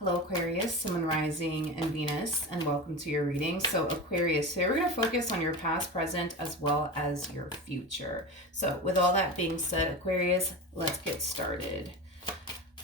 Hello Aquarius, Sun, Rising, and Venus, and welcome to your reading. So Aquarius, today we're going to focus on your past, present, as well as your future. So with all that being said, Aquarius, let's get started.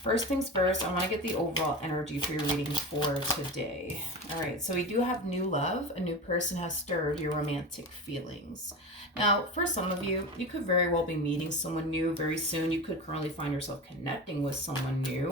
First things first, I want to get the overall energy for your reading for today. All right, so we do have new love. A new person has stirred your romantic feelings. Now, for some of you, you could very well be meeting someone new very soon. You could currently find yourself connecting with someone new.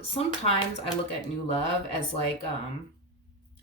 Sometimes I look at new love as like an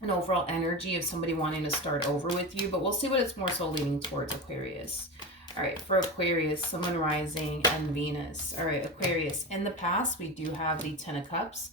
overall energy of somebody wanting to start over with you, but we'll see what it's more so leaning towards, Aquarius. All right, for Aquarius, Sun, Rising, and Venus. All right, Aquarius, in the past, we do have the Ten of Cups.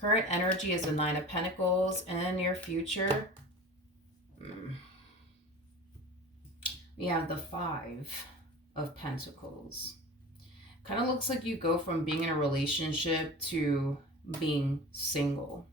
Current energy is the Nine of Pentacles, and in near future, we have the Five of Pentacles. Kind of looks like you go from being in a relationship to being single.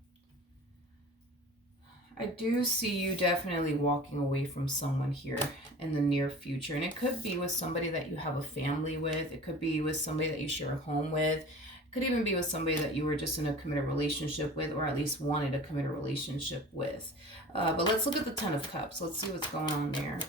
I do see you definitely walking away from someone here in the near future. And it could be with somebody that you have a family with. It could be with somebody that you share a home with. It could even be with somebody that you were just in a committed relationship with, or at least wanted a committed relationship with. But let's look at the Ten of Cups. Let's see what's going on there.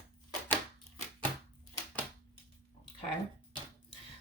Okay.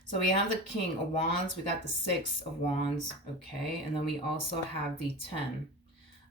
So we have the King of Wands, we got the Six of Wands, okay, and then we also have the 10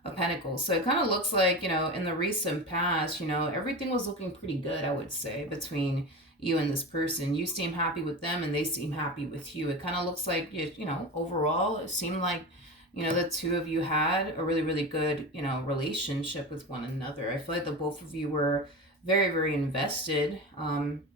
of Pentacles. So it kind of looks like, you know, in the recent past, you know, everything was looking pretty good, I would say, between you and this person. You seem happy with them and they seem happy with you. It kind of looks like, you know, overall, it seemed like, you know, the two of you had a really, really good, you know, relationship with one another. I feel like the both of you were very, very invested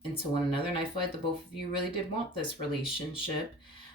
into one another. And I feel like the both of you really did want this relationship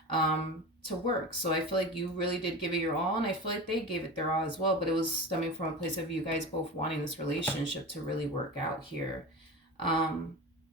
to work. So I feel like you really did give it your all. And I feel like they gave it their all as well. But it was stemming from a place of you guys both wanting this relationship to really work out here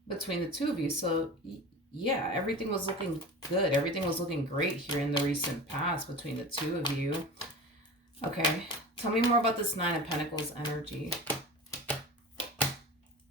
between the two of you. So yeah, everything was looking good. Everything was looking great here in the recent past between the two of you. Okay, tell me more about this Nine of Pentacles energy.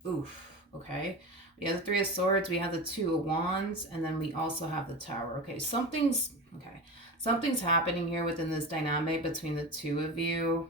Oof, okay. We have the Three of Swords, we have the Two of Wands, and then we also have the Tower. Okay, something's happening here within this dynamic between the two of you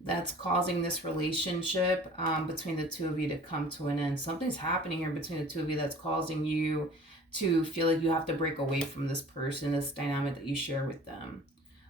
that's causing this relationship between the two of you to come to an end. Something's happening here between the two of you that's causing you to feel like you have to break away from this person, this dynamic that you share with them.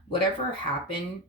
Whatever happened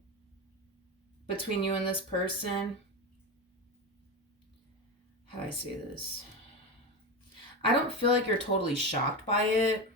between you and this person, how do I say this? I don't feel like you're totally shocked by it.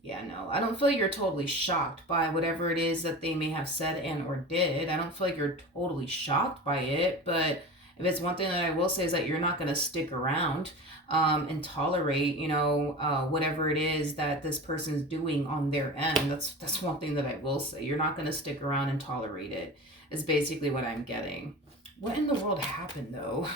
Yeah, no, I don't feel like you're totally shocked by whatever it is that they may have said and or did. I don't feel like you're totally shocked by it, but if it's one thing that I will say is that you're not going to stick around and tolerate, you know, whatever it is that this person's doing on their end. That's one thing that I will say. You're not going to stick around and tolerate it, is basically what I'm getting. What in the world happened, though?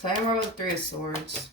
Tell me more about the Three of Swords.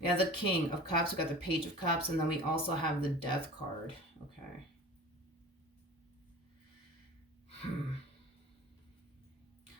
We have the King of Cups, we got the Page of Cups, and then we also have the Death card. Okay.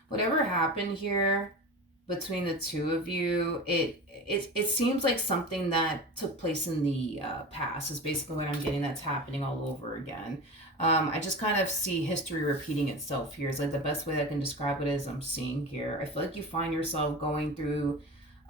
Whatever happened here between the two of you, it seems like something that took place in the past is basically what I'm getting, that's happening all over again. I just kind of see history repeating itself here. It's like the best way that I can describe it is I'm seeing here. I feel like you find yourself going through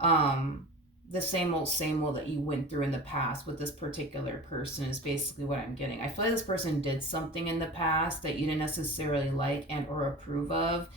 the same old that you went through in the past with this particular person is basically what I'm getting. I feel like this person did something in the past that you didn't necessarily like and or approve of.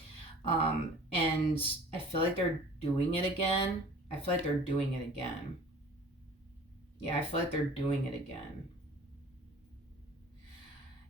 And I feel like they're doing it again. Yeah, I feel like they're doing it again.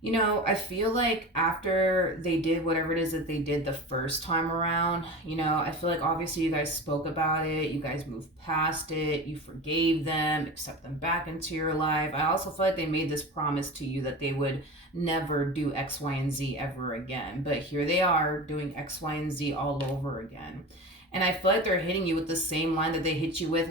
You know, I feel like after they did whatever it is that they did the first time around, you know, I feel like obviously you guys spoke about it, you guys moved past it, you forgave them, accept them back into your life. I also feel like they made this promise to you that they would never do X, Y, and Z ever again. But here they are doing X, Y, and Z all over again. And I feel like they're hitting you with the same line that they hit you with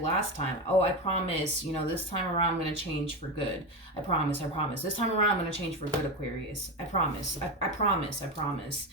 last time. Oh, I promise, you know, this time around I'm going to change for good. I promise. This time around I'm going to change for good, Aquarius. I promise. I promise.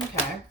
Okay.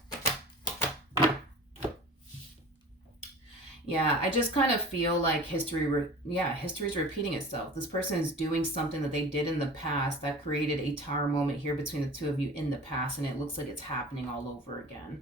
Yeah, I just kind of feel like history's repeating itself. This person is doing something that they did in the past that created a tower moment here between the two of you in the past, and it looks like it's happening all over again.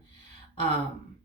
Um,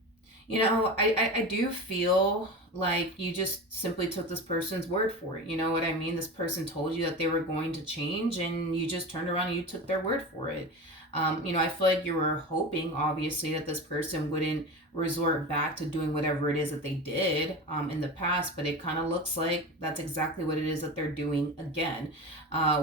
I do feel like you just simply took this person's word for it. You know what I mean? This person told you that they were going to change, and you just turned around and you took their word for it. I feel like you were hoping, obviously, that this person wouldn't resort back to doing whatever it is that they did in the past, but it kind of looks like that's exactly what it is that they're doing again,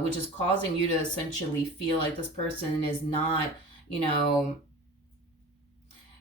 which is causing you to essentially feel like this person is not, you know,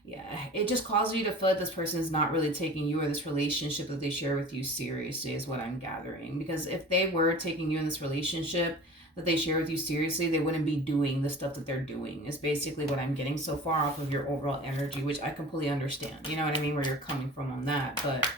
yeah, it just causes you to feel like this person is not really taking you or this relationship that they share with you seriously, is what I'm gathering. Because if they were taking you in this relationship that they share with you seriously, they wouldn't be doing the stuff that they're doing, is basically what I'm getting so far off of your overall energy, which I completely understand. You know what I mean? Where you're coming from on that. But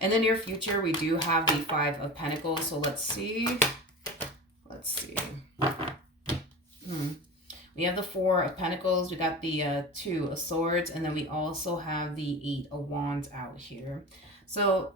in the near future, we do have the Five of Pentacles. So let's see. Let's see. We have the Four of Pentacles, we got the Two of Swords, and then we also have the Eight of Wands out here. So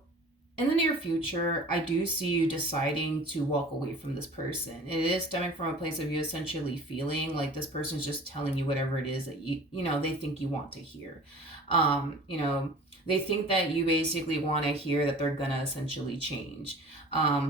in the near future, I do see you deciding to walk away from this person. It is stemming from a place of you essentially feeling like this person's just telling you whatever it is that they think you want to hear. They think that you basically want to hear that they're gonna essentially change.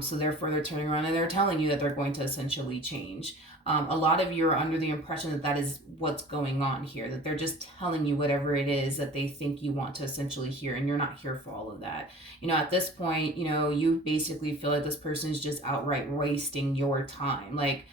So therefore they're turning around and they're telling you that they're going to essentially change. A lot of you are under the impression that that is what's going on here, that they're just telling you whatever it is that they think you want to essentially hear, and you're not here for all of that. At this point, you basically feel like this person is just outright wasting your time. Like,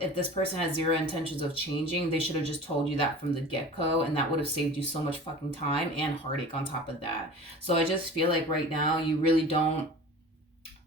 if this person has zero intentions of changing, they should have just told you that from the get-go, and that would have saved you so much fucking time and heartache on top of that. So I just feel like right now you really don't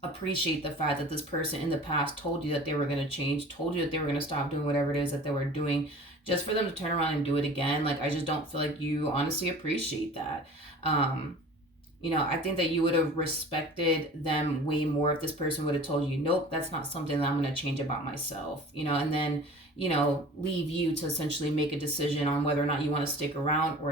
appreciate the fact that this person in the past told you that they were going to change, told you that they were going to stop doing whatever it is that they were doing, just for them to turn around and do it again. Like, I just don't feel like you honestly appreciate that. I think that you would have respected them way more if this person would have told you, nope, that's not something that I'm going to change about myself, and then, leave you to essentially make a decision on whether or not you want to stick around or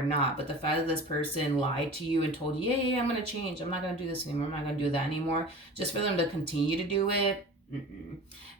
not. But the fact that this person lied to you and told you, yeah, I'm going to change, I'm not going to do this anymore, I'm not going to do that anymore, just for them to continue to do it,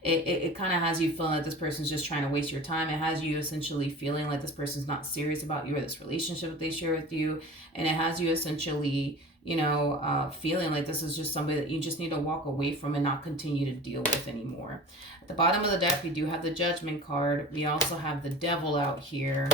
it kind of has you feeling like this person's just trying to waste your time. It has you essentially feeling like this person's not serious about you or this relationship that they share with you. And it has you essentially, feeling like this is just somebody that you just need to walk away from and not continue to deal with anymore. At the bottom of the deck, we do have the Judgment card. We also have the Devil out here.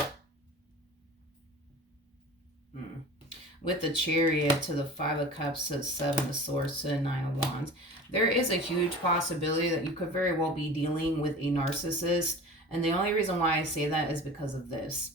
With the Chariot to the Five of Cups to the Seven of Swords to the Nine of Wands. There is a huge possibility that you could very well be dealing with a narcissist. And the only reason why I say that is because of this.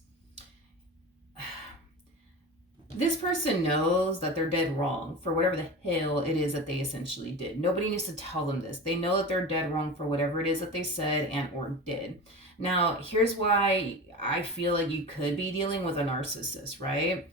This person knows that they're dead wrong for whatever the hell it is that they essentially did. Nobody needs to tell them this. They know that they're dead wrong for whatever it is that they said and or did. Now, here's why I feel like you could be dealing with a narcissist, right?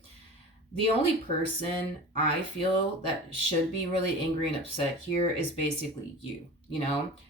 The only person I feel that should be really angry and upset here is basically you.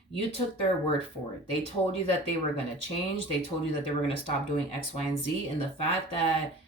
You took their word for it. They told you that they were going to change. They told you that they were going to stop doing X, Y, and Z. And the fact that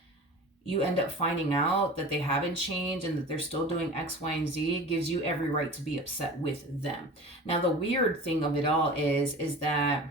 you end up finding out that they haven't changed and that they're still doing X, Y, and Z gives you every right to be upset with them. Now, the weird thing of it all is that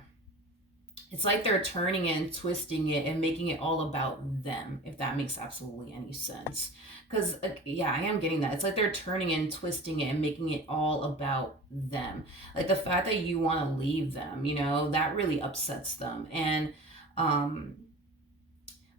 it's like they're turning it and twisting it and making it all about them, if that makes absolutely any sense. Because, yeah, I am getting that. It's like they're turning it and twisting it and making it all about them. Like, the fact that you want to leave them, that really upsets them. And,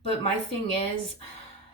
but my thing is,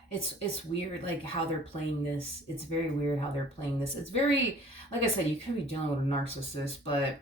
it's weird, like, how they're playing this. It's very weird how they're playing this. It's very, like I said, you could be dealing with a narcissist, but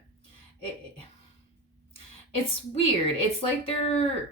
it's weird. It's like they're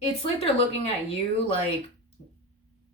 looking at you like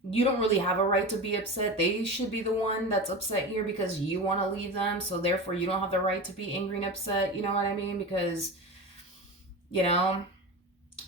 you don't really have a right to be upset. They should be the one that's upset here because you want to leave them. So therefore you don't have the right to be angry and upset. You know what I mean? Because,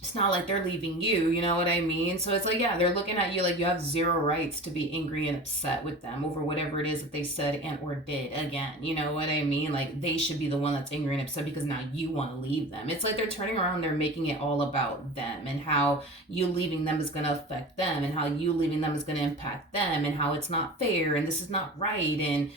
it's not like they're leaving you, you know what I mean? So it's like, yeah, they're looking at you like you have zero rights to be angry and upset with them over whatever it is that they said and or did again. You know what I mean? Like they should be the one that's angry and upset because now you want to leave them. It's like they're turning around, they're making it all about them and how you leaving them is going to affect them and how you leaving them is going to impact them and how it's not fair and this is not right. And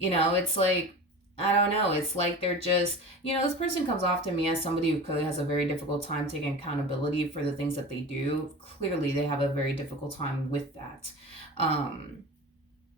it's like, I don't know. It's like they're just, this person comes off to me as somebody who clearly has a very difficult time taking accountability for the things that they do. Clearly, they have a very difficult time with that. Um,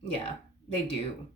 yeah, they do.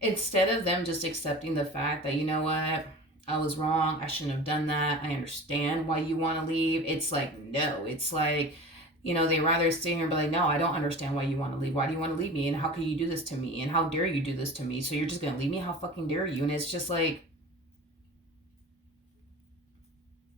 Instead of them just accepting the fact that, you know what, I was wrong, I shouldn't have done that, I understand why you want to leave. It's like, no. It's like, they rather sit here and be like, no, I don't understand why you want to leave. Why do you want to leave me? And how can you do this to me? And how dare you do this to me? So you're just going to leave me? How fucking dare you? And it's just like,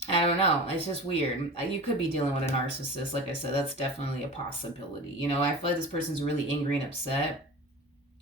I don't know. It's just weird. You could be dealing with a narcissist. Like I said, that's definitely a possibility. I feel like this person's really angry and upset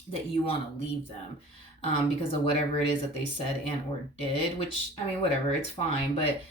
that you want to leave them because of whatever it is that they said and or did, which, I mean, whatever, it's fine. But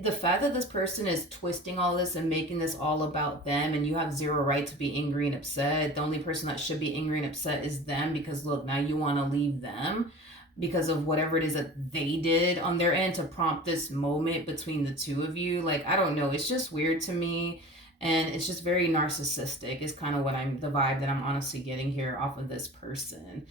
the fact that this person is twisting all this and making this all about them and you have zero right to be angry and upset, the only person that should be angry and upset is them because look, now you want to leave them because of whatever it is that they did on their end to prompt this moment between the two of you. Like, I don't know, it's just weird to me, and it's just very narcissistic is kind of the vibe that I'm honestly getting here off of this person.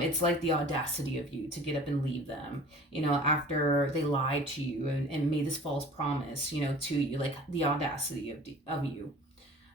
It's like the audacity of you to get up and leave them, after they lied to you and made this false promise, to you, like the audacity of you.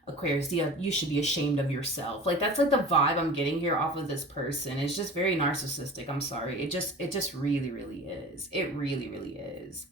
Aquarius, you should be ashamed of yourself. Like that's like the vibe I'm getting here off of this person. It's just very narcissistic. I'm sorry. It just really, really is. It really, really is.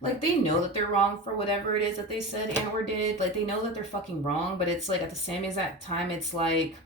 Like they know that they're wrong for whatever it is that they said and or did. Like they know that they're fucking wrong, but it's like at the same exact time, it's like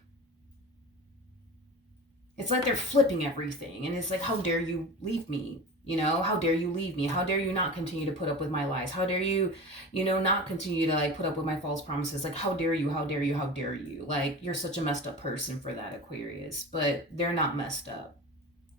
they're flipping everything, and it's like, how dare you leave me? How dare you leave me? How dare you not continue to put up with my lies? How dare you, not continue to like put up with my false promises? Like, how dare you? How dare you? How dare you? Like, you're such a messed up person for that, Aquarius. But they're not messed up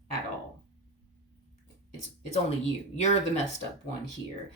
at all. It's only you. You're the messed up one here.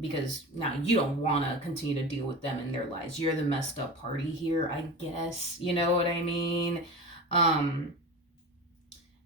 Because now you don't want to continue to deal with them and their lies. You're the messed up party here, I guess. You know what I mean? Um,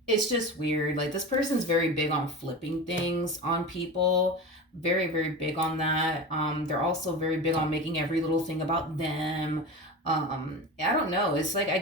it's just weird. Like this person's very big on flipping things on people. Very, very big on that. They're also very big on making every little thing about them. I don't know. It's like I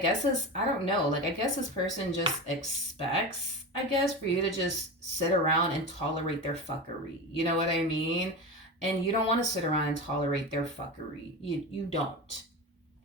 don't know. Like I guess this person just expects, I guess, for you to just sit around and tolerate their fuckery. You know what I mean? And you don't want to sit around and tolerate their fuckery. You don't.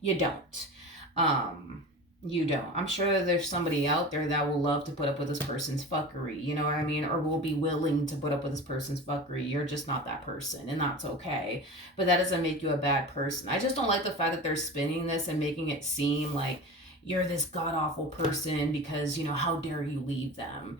You don't. Um, you don't. I'm sure that there's somebody out there that will love to put up with this person's fuckery, you know what I mean? Or will be willing to put up with this person's fuckery. You're just not that person, and that's okay. But that doesn't make you a bad person. I just don't like the fact that they're spinning this and making it seem like you're this god awful person because, how dare you leave them,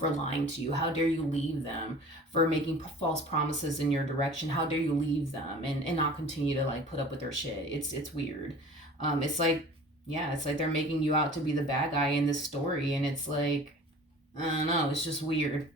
for lying to you? How dare you leave them for making false promises in your direction? How dare you leave them and not continue to like put up with their shit? It's weird. It's like, yeah, it's like they're making you out to be the bad guy in this story, and it's like, I don't know, it's just weird.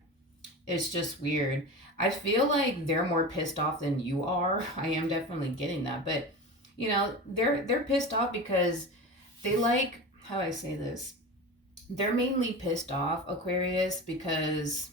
It's just weird. I feel like they're more pissed off than you are. I am definitely getting that, but they're pissed off because they like, how do I say this? They're mainly pissed off, Aquarius, because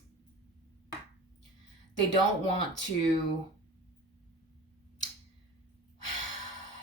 they don't want to,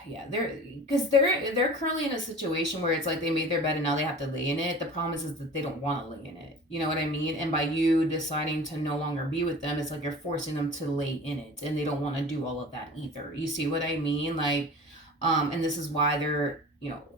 yeah, they're currently in a situation where it's like they made their bed and now they have to lay in it. The problem is that they don't want to lay in it. You know what I mean? And by you deciding to no longer be with them, it's like you're forcing them to lay in it, and they don't want to do all of that either. You see what I mean? Like, and this is why they're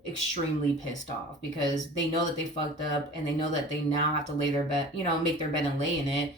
extremely pissed off, because they know that they fucked up and they know that they now have to lay their bed, make their bed and lay in it.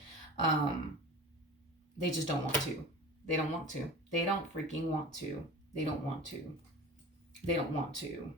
They just don't want to. They don't want to. They don't freaking want to. They don't want to. They don't want to.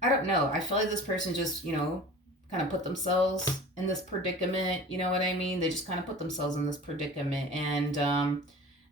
I don't know. I feel like this person just, kind of put themselves in this predicament. You know what I mean? They just kind of put themselves in this predicament. And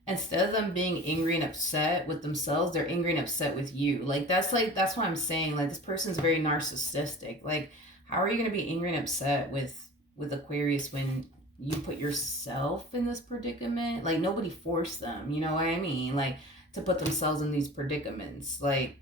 instead of them being angry and upset with themselves, they're angry and upset with you. That's what I'm saying. Like, this person's very narcissistic. Like, how are you going to be angry and upset with Aquarius when you put yourself in this predicament. Like, nobody forced them, you know what I mean? Like, to put themselves in these predicaments. Like,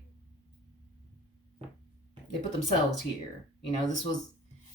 they put themselves here. You know, this was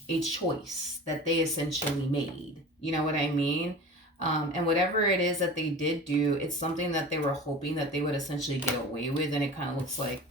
a choice that they essentially made. You know what I mean? And whatever it is that they did do, it's something that they were hoping that they would essentially get away with, and it kind of looks like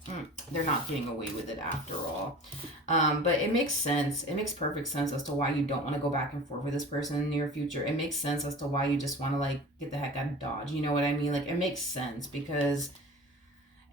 they're not getting away with it after all. But it makes sense. It makes perfect sense as to why you don't want to go back and forth with this person in the near future. It makes sense as to why you just want to like get the heck out of Dodge. You know what I mean? Like, it makes sense because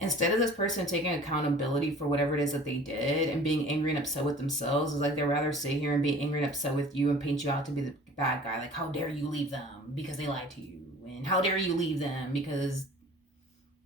instead of this person taking accountability for whatever it is that they did and being angry and upset with themselves, is like they'd rather sit here and be angry and upset with you and paint you out to be the bad guy. Like, how dare you leave them because they lied to you? And how dare you leave them because,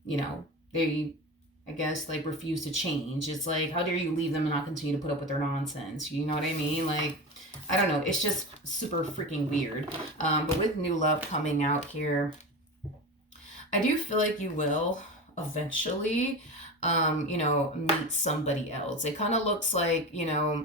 you know, they, I guess, like, refuse to change. It's like, how dare you leave them and not continue to put up with their nonsense? You know what I mean? Like, I don't know. It's just super freaking weird. But with new love coming out here, I do feel like you will eventually meet somebody else. It kind of looks like,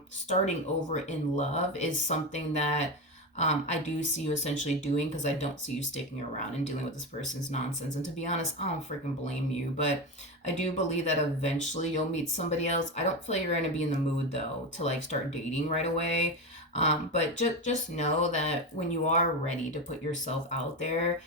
starting over in love is something that I do see you essentially doing, because I don't see you sticking around and dealing with this person's nonsense. And to be honest, I don't freaking blame you. But I do believe that eventually you'll meet somebody else. I don't feel like you're going to be in the mood, though, to like start dating right away. But just know that when you are ready to put yourself out there,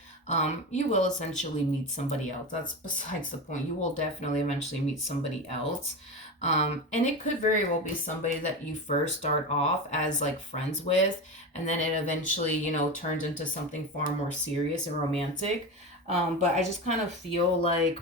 you will essentially meet somebody else. That's besides the point. You will definitely eventually meet somebody else. And it could very well be somebody that you first start off as like friends with, and then it eventually, turns into something far more serious and romantic. But I just kind of feel like,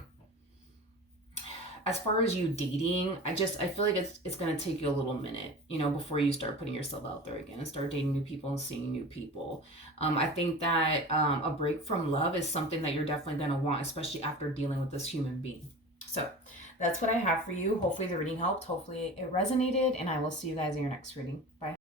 as far as you dating, I feel like it's gonna take you a little minute, before you start putting yourself out there again and start dating new people and seeing new people. I think that a break from love is something that you're definitely gonna want, especially after dealing with this human being. So that's what I have for you. Hopefully the reading helped. Hopefully it resonated, and I will see you guys in your next reading. Bye.